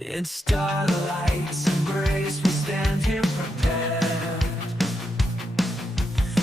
In starlight's embrace we stand here prepared.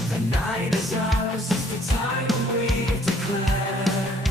The night is ours, it's the time we declare.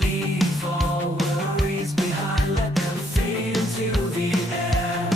Leave all worries behind, let them fade into the air.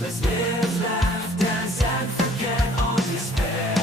Let's live, laugh, dance and forget all despair.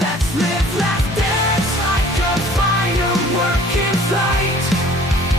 Let's live, laugh, dance like a firework in flight.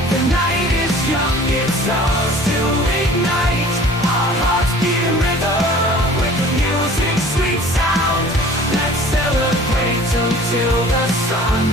The night is young, it's ours to ignite. Our hearts beat in rhythm with the music's sweet sound. Let's celebrate until the sun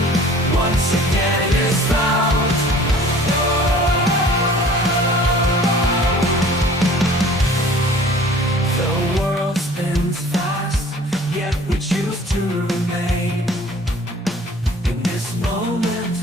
once again is found. The world spins fast, yet we choose to remain. In this moment,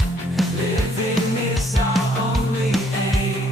living is our only aim.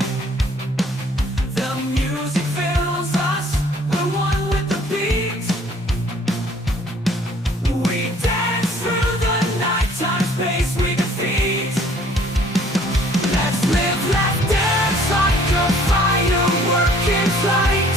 The music fills us, we're one with the beat. We dance through the nighttime space we defeat. Let's live, laugh, dance like a firework in flight.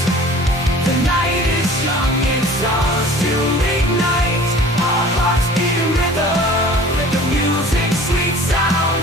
The night is young, it's ours to ignite. Our hearts beat in rhythm with the music's sweet sound.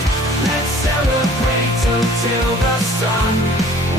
Let's celebrate until the sun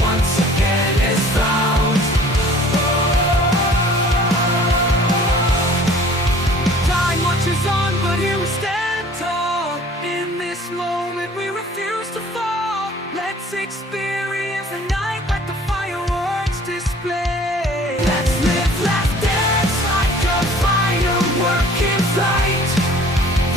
once again is found. Time marches on, but here we stand tall. In this moment we refuse to fall. Let's experience the night like the fireworks display. Let's live, laugh, dance like a firework in flight.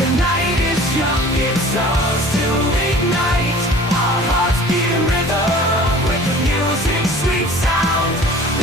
The night is young, it's ours to ignite. Our hearts beat in rhythm with the music's sweet sound.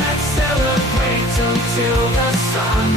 Let's celebrate until the sun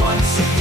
once again